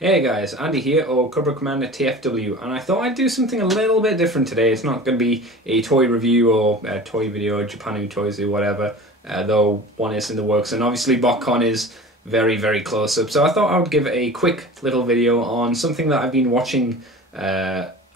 Hey guys, Andy here, or Cobra Commander TFW, and I thought I'd do something a little bit different today. It's not going to be a toy review or a toy video, Japanu Toys or whatever, though one is in the works, and obviously BotCon is very, very close up. So I thought I would give a quick little video on something that I've been watching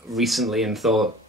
recently and thought,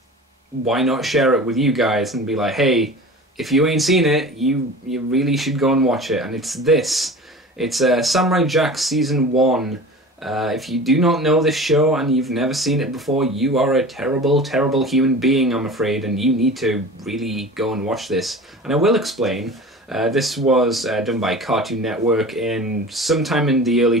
why not share it with you guys and be like, hey, if you ain't seen it, you really should go and watch it. And it's this. It's Samurai Jack Season 1. If you do not know this show and you've never seen it before, you are a terrible, terrible human being, I'm afraid, and you need to really go and watch this. And I will explain. This was done by Cartoon Network in sometime in the early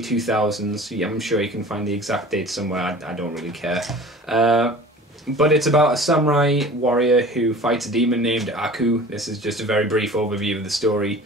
2000s. Yeah, I'm sure you can find the exact date somewhere. I don't really care. But it's about a samurai warrior who fights a demon named Aku. This is just a very brief overview of the story.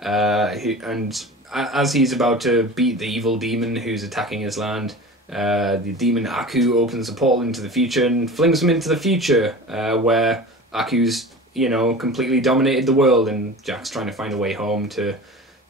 And as he's about to beat the evil demon who's attacking his land, the demon Aku opens a portal into the future and flings him into the future, where Aku's, completely dominated the world, and Jack's trying to find a way home to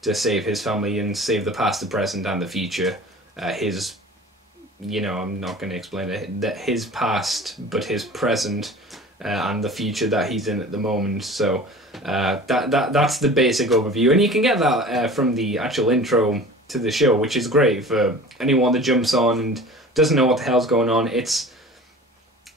save his family and save the past, the present, and the future. I'm not going to explain it, that his past, but his present, and the future that he's in at the moment. So that's the basic overview, and you can get that from the actual intro to the show, which is great for anyone that jumps on and doesn't know what the hell's going on.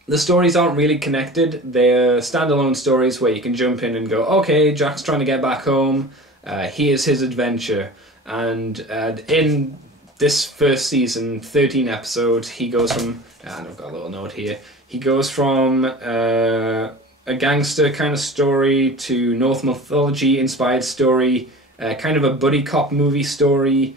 The stories aren't really connected. They're standalone stories where you can jump in and go, okay, Jack's trying to get back home, here's his adventure. And in this first season, 13 episodes, he goes from, and I've got a little note here, he goes from a gangster kind of story to Norse mythology inspired story, kind of a buddy cop movie story,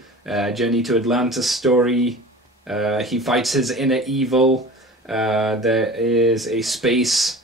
Journey to Atlantis story. He fights his inner evil. There is a space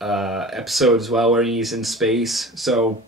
episode as well where he's in space. So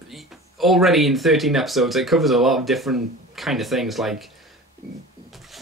already in 13 episodes it covers a lot of different kind of things. Like,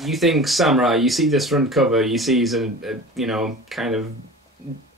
you think samurai, you see this front cover, you see he's a kind of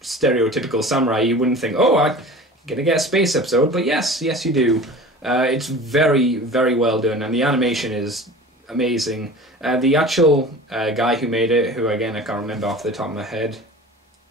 stereotypical samurai, you wouldn't think, oh, I'm gonna get a space episode, but yes you do. It's very, very well done, and the animation is amazing. The actual guy who made it, who again I can't remember off the top of my head,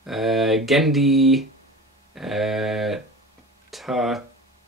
Gendy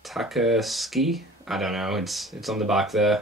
Takaski, I don't know, it's on the back there.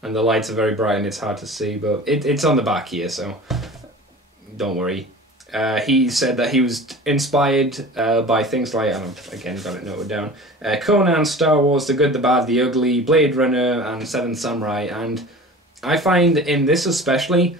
And the lights are very bright and it's hard to see, but it's on the back here, so don't worry. He said that he was inspired by things like, again got it noted down, Conan, Star Wars, The Good, the Bad, the Ugly, Blade Runner, and Seven Samurai. And I find in this especially,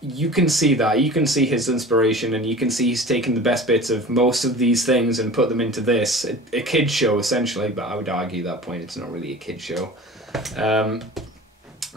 you can see that. You can see his inspiration, and you can see he's taken the best bits of most of these things and put them into this. A kid's show, essentially, but I would argue that point it's not really a kid's show.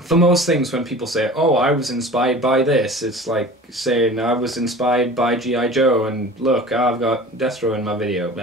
For most things, when people say, oh, I was inspired by this, it's like saying I was inspired by G.I. Joe, and look, I've got Destro in my video.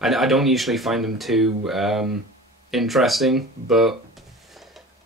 I don't usually find them too interesting, but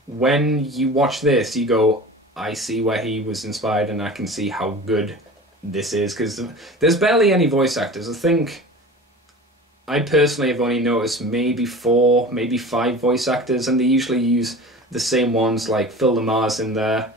when you watch this, you go, I see where he was inspired, and I can see how good this is, because there's barely any voice actors. I think I personally have only noticed maybe 4, maybe 5 voice actors, and they usually use the same ones, like Phil Lamar's in there.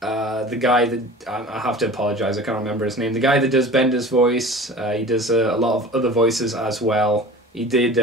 The guy that, I have to apologise, I can't remember his name. The guy that does Bender's voice, he does a lot of other voices as well. He did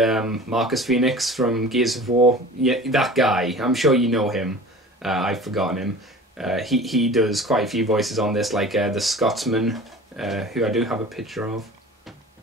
Marcus Phoenix from Gears of War. Yeah, that guy, I'm sure you know him. I've forgotten him. He does quite a few voices on this, like the Scotsman, who I do have a picture of,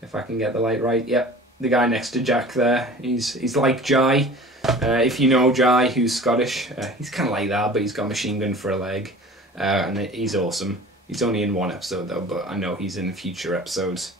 if I can get the light right. Yep, the guy next to Jack there. He's like Jai. If you know Jai, who's Scottish, he's kind of like that, but he's got a machine gun for a leg, and he's awesome. He's only in 1 episode though, but I know he's in future episodes.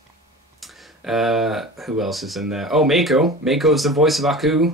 Who else is in there? Oh, Mako. Mako's the voice of Aku,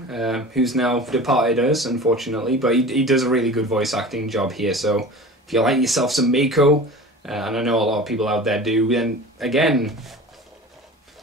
who's now departed us, unfortunately, but he does a really good voice acting job here. So if you like yourself some Mako, and I know a lot of people out there do, then again,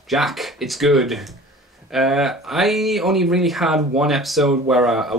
Jack, it's good. I only really had 1 episode where I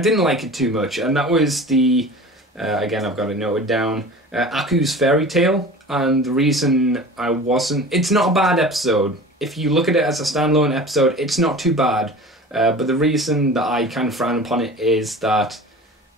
didn't like it too much, and that was the, again I've got it noted down, Aku's Fairy Tale. And the reason it's not a bad episode. If you look at it as a standalone episode, it's not too bad. But the reason that I kind of frown upon it is that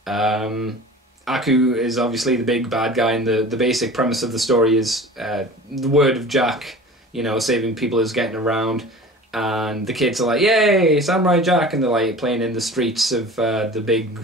Aku is obviously the big bad guy, and the basic premise of the story is the word of Jack, you know, saving people is getting around, and the kids are like, yay, Samurai Jack, and they're like playing in the streets of the big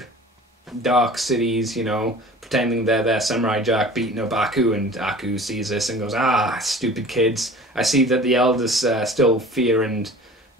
dark cities, you know, pretending they're Samurai Jack, beating up Aku, and Aku sees this and goes, ah, stupid kids. I see that the elders still fear and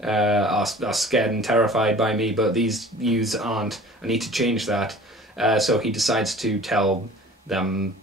are scared and terrified by me, but these youths aren't. I need to change that. So he decides to tell them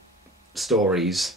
stories.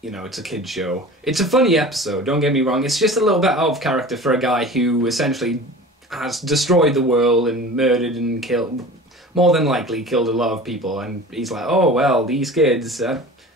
You know, it's a kid's show. It's a funny episode, don't get me wrong. It's just a little bit out of character for a guy who essentially has destroyed the world and murdered and killed, more than likely killed a lot of people. And he's like, oh, well, these kids,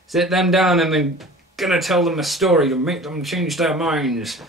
sit them down and I'm gonna tell them a story to make them change their minds.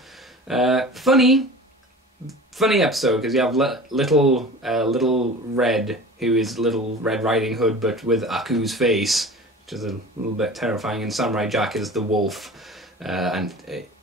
Funny episode, because you have little Red, who is Little Red Riding Hood, but with Aku's face, which is a little bit terrifying, and Samurai Jack is the wolf, and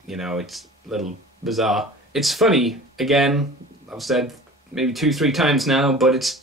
you know, it's a little bizarre. It's funny, again, I've said maybe 2-3 times now, but it's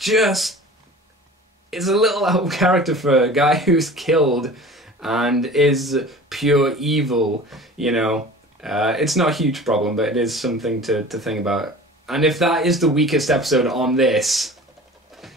a little out of character for a guy who's killed and is pure evil, you know. It's not a huge problem, but it is something to think about. And if that is the weakest episode on this,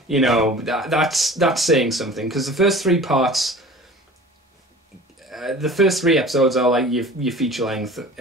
you know, that's saying something, because the first 3 parts, the first 3 episodes are like your feature-length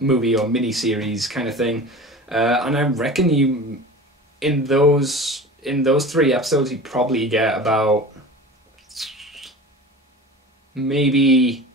movie or mini-series kind of thing, and I reckon you, in those 3 episodes, you probably get about maybe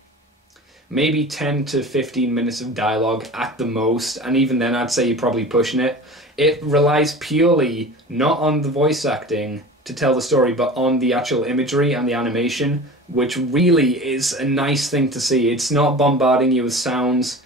10 to 15 minutes of dialogue at the most, and even then I'd say you're probably pushing it. It relies purely not on the voice acting to tell the story, but on the actual imagery and the animation, which really is a nice thing to see. It's not bombarding you with sounds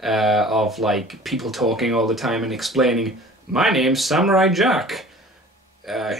of like people talking all the time and explaining, my name's Samurai Jack.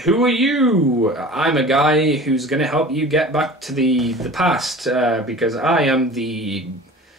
Who are you? I'm a guy who's going to help you get back to the past because I am the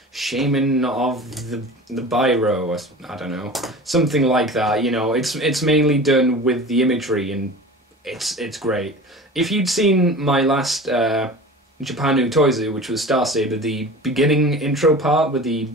shaman of the Biro, or I don't know, something like that. You know, it's mainly done with the imagery, and it's great. If you'd seen my last Japanu Toizu, which was Star Saber, the beginning intro part with the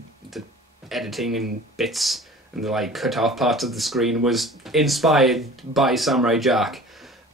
editing and bits and the like cut off parts of the screen was inspired by Samurai Jack,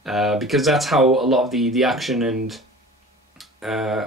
because that's how a lot of the action and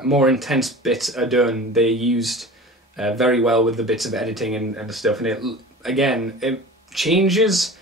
more intense bits are done. They used very well with the bits of editing and stuff, and it changes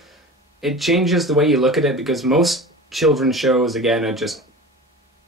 the way you look at it, because most children's shows again are just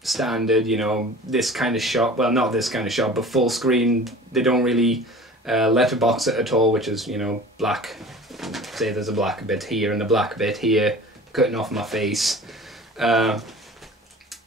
standard, you know, this kind of shot, well, not this kind of shot, but full screen. They don't really letterbox it at all, which is, you know, black, say there's a black bit here and a black bit here cutting off my face, and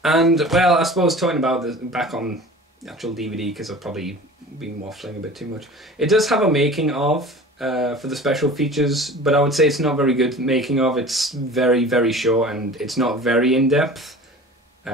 well, I suppose talking about this back on the actual DVD, because I've probably been waffling a bit too much, it does have a making of for the special features, but I would say it's not very good making of. It's very, very short, and it's not very in-depth,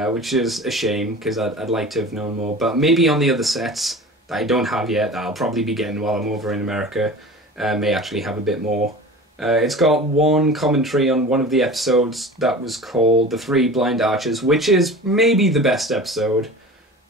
which is a shame, because I'd like to have known more. But maybe on the other sets that I don't have yet, that I'll probably be getting while I'm over in America, may actually have a bit more. It's got one commentary on one of the episodes that was called The Three Blind Archers, which is maybe the best episode.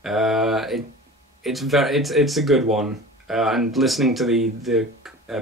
It's a good one, and listening to the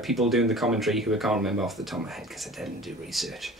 people doing the commentary, who I can't remember off the top of my head because I didn't do research,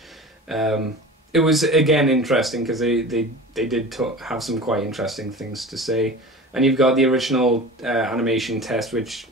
it was again interesting, because they did have some quite interesting things to say. And you've got the original animation test, which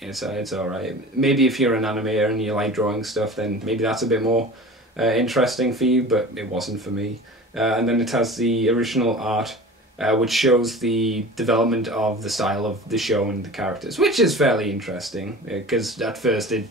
it's alright. Maybe if you're an animator and you like drawing stuff, then maybe that's a bit more interesting for you, but it wasn't for me. And then it has the original art, which shows the development of the style of the show and the characters, which is fairly interesting, because at first it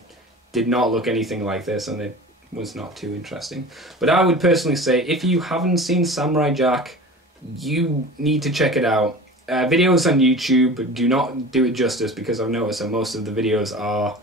did not look anything like this, and it was not too interesting. But I would personally say, if you haven't seen Samurai Jack, you need to check it out. Videos on YouTube do not do it justice, because I've noticed that most of the videos are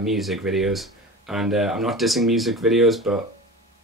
music videos, and I'm not dissing music videos, but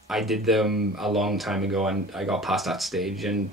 I did them a long time ago and I got past that stage, and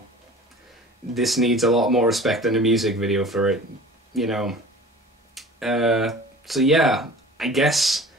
this needs a lot more respect than a music video for it, you know. So yeah, I guess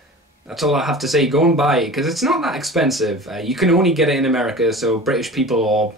That's all I have to say. Go and buy it, because it's not that expensive. You can only get it in America, so British people or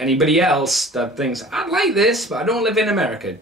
anybody else that thinks, I'd like this, but I don't live in America,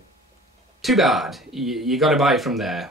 too bad. You got to buy it from there.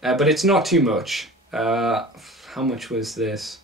But it's not too much. How much was this?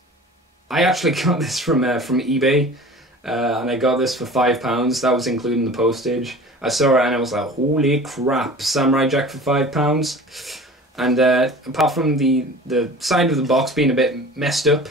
I actually got this from eBay, and I got this for £5. That was including the postage. I saw it and I was like, holy crap, Samurai Jack for £5. And apart from the side of the box being a bit messed up,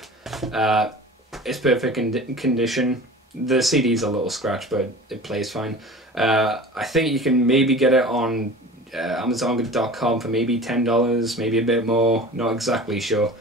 it's perfect condition. The CD's a little scratched, but it plays fine. I think you can maybe get it on Amazon.com for maybe $10, maybe a bit more, not exactly sure.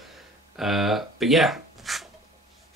But yeah,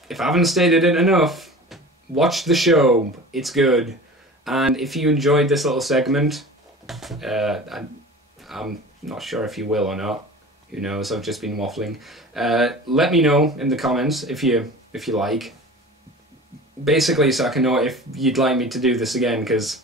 if I haven't stated it enough, watch the show, it's good. And if you enjoyed this little segment, I'm not sure if you will or not, who knows, I've just been waffling. Let me know in the comments if you like. Basically, so I can know if you'd like me to do this again, because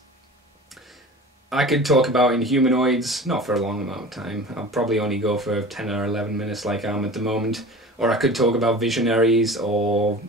I could talk about Inhumanoids, not for a long amount of time. I'll probably only go for 10 or 11 minutes like I am at the moment. Or I could talk about Visionaries, or,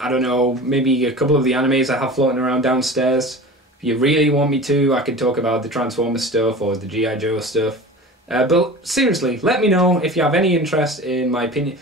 I don't know, maybe a couple of the animes I have floating around downstairs. If you really want me to, I could talk about the Transformers stuff or the G.I. Joe stuff. But seriously, let me know if you have any interest in my opinion.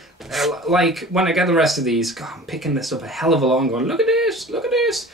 Like, when I get the rest of these, God, I'm picking this up a hell of a lot and going, look at this, look at this.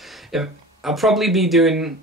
I'll probably be doing,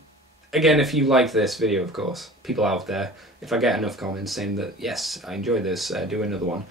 again, if you like this video, of course, people out there, if I get enough comments saying that, yes, I enjoyed this, do another one.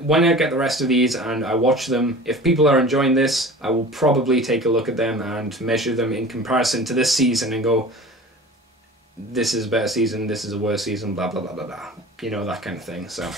When I get the rest of these and I watch them, if people are enjoying this, I will probably take a look at them and measure them in comparison to this season and go, this is a better season, this is a worse season, blah, blah, blah, blah, blah. You know, that kind of thing. So,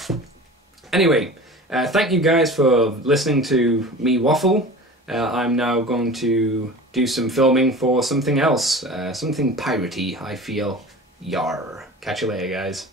anyway, thank you guys for listening to me waffle. I'm now going to do some filming for something else. Something piratey, I feel. Yar. Catch you later, guys.